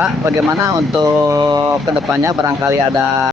Pak, bagaimana untuk kedepannya barangkali ada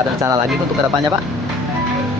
rencana lagi untuk kedepannya Pak?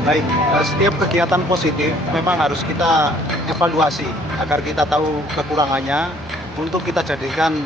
Baik, setiap kegiatan positif memang harus kita evaluasi agar kita tahu kekurangannya untuk kita jadikan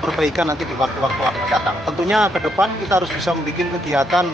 perbaikan nanti di waktu-waktu akan datang. Tentunya ke depan kita harus bisa membuat kegiatan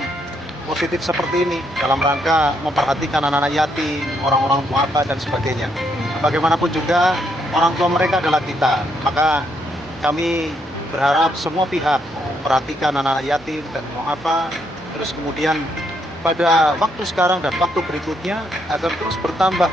positif seperti ini dalam rangka memperhatikan anak-anak yatim, orang-orang tua dan sebagainya. Bagaimanapun juga orang tua mereka adalah kita, maka kami berharap semua pihak memperhatikan anak-anak yatim dan terus kemudian pada waktu sekarang dan waktu berikutnya agar terus bertambah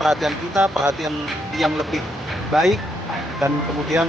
perhatian kita, perhatian yang lebih baik, dan kemudian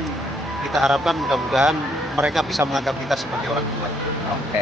kita harapkan mudah-mudahan mereka bisa menganggap kita sebagai orang tua. Oke.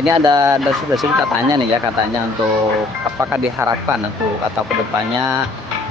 Ini ada dari katanya nih ya, katanya untuk apakah diharapkan untuk atau kedepannya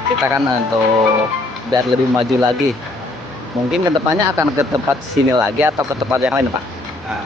kita kan untuk biar lebih maju lagi, mungkin kedepannya akan ke tempat sini lagi atau ke tempat yang lain Pak? Nah,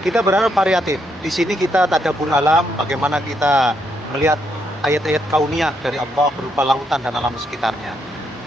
kita berharap variatif. Di sini kita tadabbur alam, bagaimana kita melihat ayat-ayat kauniyah dari Allah berupa lautan dan alam sekitarnya.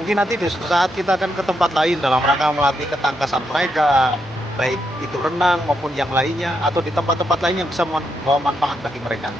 Mungkin nanti di suatu saat kita akan ke tempat lain dalam rangka melatih ketangkasan mereka, baik itu renang maupun yang lainnya, atau di tempat-tempat lain yang bisa membawa manfaat bagi mereka.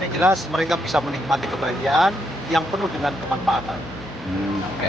Yang jelas mereka bisa menikmati kebahagiaan yang penuh dengan kemanfaatan. Oke.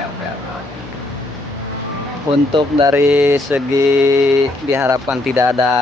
Untuk dari segi diharapkan tidak ada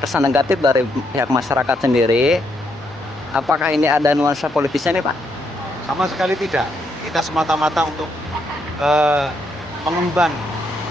kesan negatif dari pihak masyarakat sendiri, apakah ini ada nuansa politisnya nih Pak? Sama sekali tidak. Kita semata-mata untuk mengemban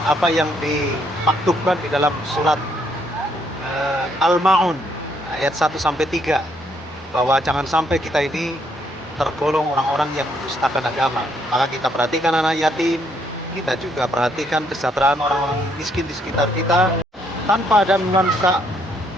apa yang dimaktubkan di dalam surat Al-Ma'un ayat 1-3, bahwa jangan sampai kita ini tergolong orang-orang yang mendustakan agama. Maka kita perhatikan anak yatim, kita juga perhatikan kesejahteraan orang-orang miskin di sekitar kita tanpa ada nuansa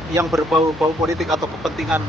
yang berbau-bau politik atau kepentingan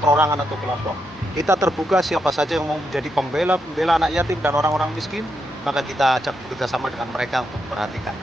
perorangan atau kelompok. Kita terbuka siapa saja yang mau menjadi pembela anak yatim dan orang-orang miskin, maka kita ajak bekerjasama dengan mereka untuk memperhatikan.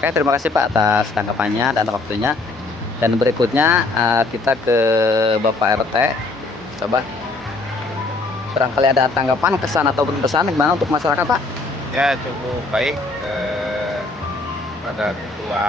Oke, terima kasih Pak atas tanggapannya dan waktunya. Dan berikutnya kita ke Bapak RT. Coba barangkali ada tanggapan, kesan ataupun pesan gimana untuk masyarakat Pak? Ya, cukup baik pada ketua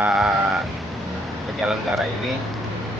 penyelenggara ini.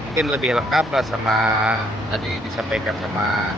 Mungkin lebih lengkap lah sama tadi disampaikan sama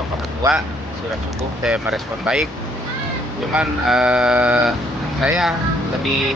Bapak Ketua, sudah cukup, saya merespon baik. Cuman saya lebih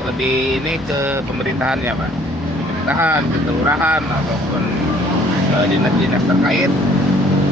ini ke pemerintahannya Pak, pemerintahan, kelurahan ataupun dinas-dinas terkait,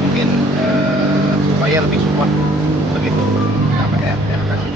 mungkin supaya lebih support begitu. Terima kasih.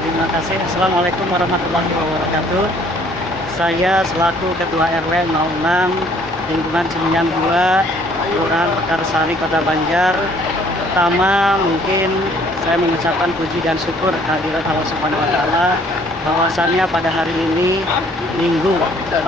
Terima kasih. Assalamualaikum warahmatullahi wabarakatuh. Saya selaku Ketua RW 06 Lingkungan Seminyak 2, Kelurahan Pekarsari, Kota Banjar. Pertama, mungkin saya mengucapkan puji dan syukur kehadirat Allah Subhanahu wa taala bahwasannya pada hari ini Minggu 4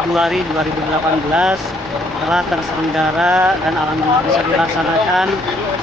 Februari 2018 telah terselenggara dan alhamdulillah bisa dilaksanakan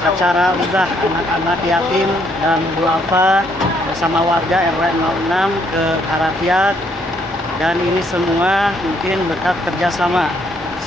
acara udah anak-anak yatim dan duafa bersama warga RW 06 ke Harapiat, dan ini semua mungkin berkat kerjasama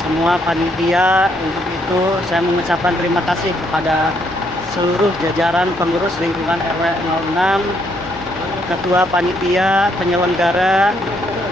semua panitia. Untuk itu saya mengucapkan terima kasih kepada seluruh jajaran pengurus lingkungan RW 06, ketua panitia penyelenggara.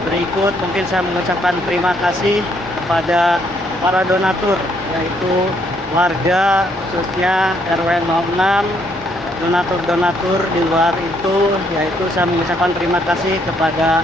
Berikut mungkin saya mengucapkan terima kasih kepada para donatur, yaitu warga khususnya RW 06, donatur-donatur di luar itu, yaitu saya mengucapkan terima kasih kepada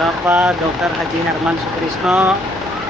Bapak Dr. Haji Herman Sukrisno.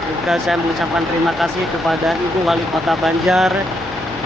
Juga saya mengucapkan terima kasih kepada Ibu Wali Kota Banjar.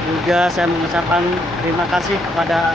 Juga saya mengucapkan terima kasih kepada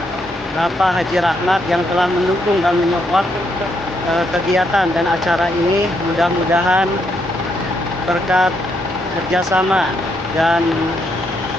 Bapak Haji Rahmat yang telah mendukung dan menyupport kegiatan dan acara ini. Mudah-mudahan berkat kerjasama dan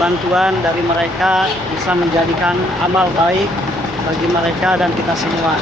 bantuan dari mereka bisa menjadikan amal baik bagi mereka dan kita semua.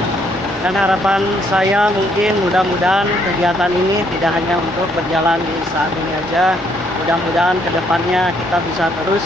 Dan harapan saya mungkin mudah-mudahan kegiatan ini tidak hanya untuk berjalan di saat ini aja. Mudah-mudahan kedepannya kita bisa terus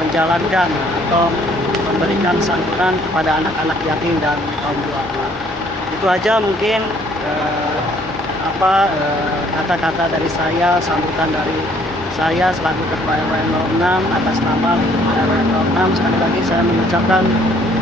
menjalankan atau memberikan santunan kepada anak-anak yatim dan kaum duafa. Itu aja mungkin kata-kata dari saya, sambutan dari saya selaku Ketua RW 06 atas nama RW 06. Sekali lagi saya mengucapkan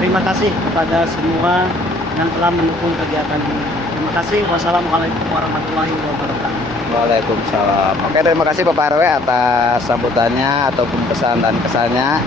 terima kasih kepada semua yang telah mendukung kegiatan ini. Terima kasih. Wassalamualaikum warahmatullahi wabarakatuh. Waalaikumsalam. Oke, terima kasih Bapak RW atas sambutannya ataupun pesan dan kesannya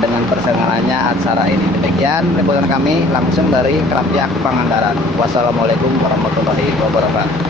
dengan persengalannya acara ini. Demikian liputan kami langsung dari Krapyak Pangandaran. Wassalamualaikum warahmatullahi wabarakatuh.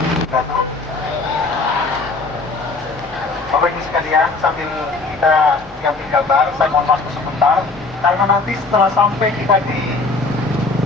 Bapak Ibu sekalian, sambil kita ambil gambar, saya mohon waktu sebentar, karena nanti setelah sampai kita di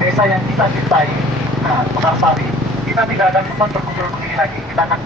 desa yang kita cintai, Mekarsari, kita tidak akan sempat berkumpul begini lagi, kita akan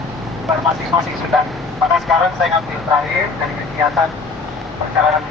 masing-masing sudah. Maka sekarang saya ambil terakhir dari kegiatan perjalanan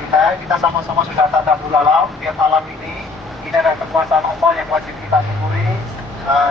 kita sama-sama sudah tata bulalau, tiap malam ini ada kekuasaan Allah yang wajib kita syukuri,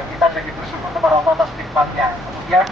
kita jadi bersyukur kepada Allah atas nikmatnya. Kemudian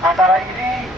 acara ini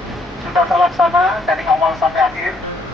sudah terlaksana dari awal sampai akhir.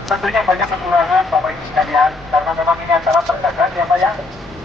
Tentunya banyak kekurangan Bapak Ibu sekalian, karena memang ini acara terdadak ya Pak ya.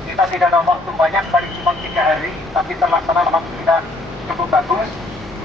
Kita tidak ada waktu banyak, paling cuma 3 hari, tapi terlaksana memang sudah cukup bagus.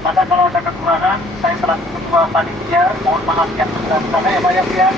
Maka kalau ada kekurangan, saya selaku ketua panitia mohon maaf yang sebesar-besarnya ya Pak ya.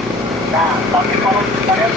Nah, tapi kalau saya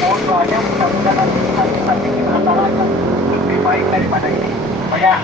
mohon doanya mudah-mudahan nanti kita bisa bikin acara yang lebih baik daripada ini Pak ya.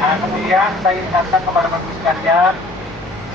Nah, kemudian saya ingatkan kepada Bapak Ibu sekalian,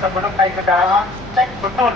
sebelum naik ke dalam, cek betul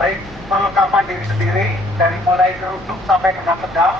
baik perlengkapan diri sendiri dari mulai kerudung sampai ke pedal,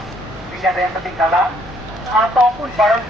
tidak ada yang ketinggalan, ataupun barang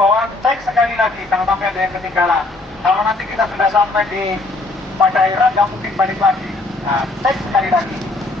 bawaan cek sekali lagi, jangan sampai ada yang ketinggalan. Kalau nanti kita sudah sampai di daerah, nggak mungkin balik lagi. Nah, cek sekali lagi.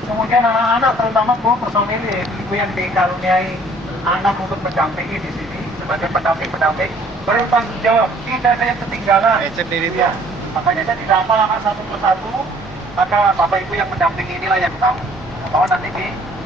Kemudian anak-anak, terutama bu personil ibu yang dikaruniai anak untuk mendampingi di sini sebagai pendamping bertanggung jawab, tidak ada yang ketinggalan. Sendiri Ya, makanya saya tidak hafal satu persatu, maka bapak ibu yang mendampingi inilah yang tahu. Bahwa nanti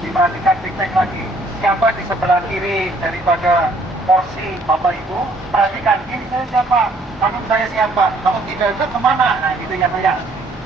diperhatikan cek lagi siapa di sebelah kiri daripada porsi bapak ibu, perhatikan ini saya siapa, kamu saya siapa, kamu tidak bisa kemana, nah gitu ya saya.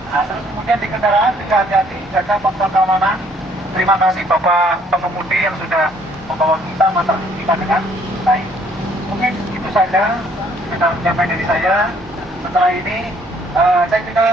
Nah, terus kemudian di kendaraan juga hati-hati, jaga faktor keamanan. Terima kasih bapak pengemudi yang sudah membawa kita mengantar kita dengan baik. Mungkin itu saja kita menyampaikan dari saya. Setelah ini saya juga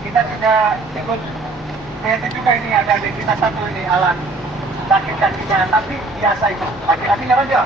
kita ikut lihat juga ini ada di kita satu ini alat kaki-kakinya, tapi biasa itu kaki-kakinya aja.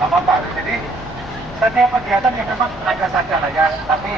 Apa-apa. Jadi setiap kegiatan yang memang ada saja lah ya, tapi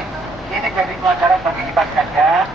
ini jadi pelajaran bagi kita sekalian.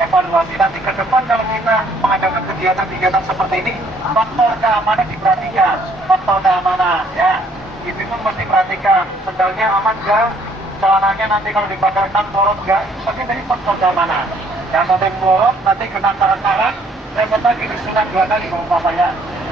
Evaluasi nanti ke depan kalau kita mengadakan kegiatan-kegiatan seperti ini, faktor keamanan diperhatikan, faktor keamanan ya, itu pun mesti perhatikan, sendalnya aman enggak, celananya nanti kalau dibakar bolot enggak, itu bagian dari faktor keamanan. Yang nanti bolot nanti kena karat-karat, saya minta disunat 2 kali bapak ya.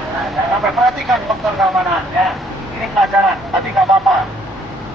Nah, jangan sampai perhatikan faktor keamanan ya. Ini pelajaran, tapi nggak apa-apa,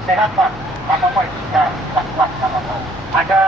sehat Pak, nggak apa-apa itu ya, kuat-kuat nggak apa-apa. Ada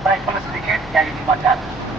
travel sedikit yang dimakan.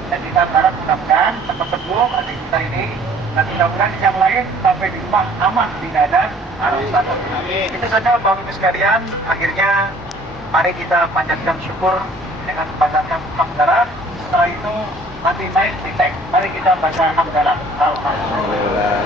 Dan kita berharap mudah-mudahan cepat sembuh adik kita ini, dan mudah-mudahan yang lain sampai di rumah aman, tidak ada urusan. Itu saja Bapak Ibu sekalian. Akhirnya mari kita panjatkan syukur dengan membacakan hamdalah. Setelah itu nanti naik di tank. Mari kita baca hamdalah. Alhamdulillah.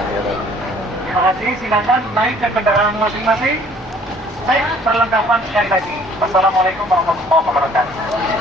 Terima kasih. Silakan naik ke kendaraan masing-masing. Cek perlengkapan sekali lagi. Wassalamualaikum warahmatullahi wabarakatuh.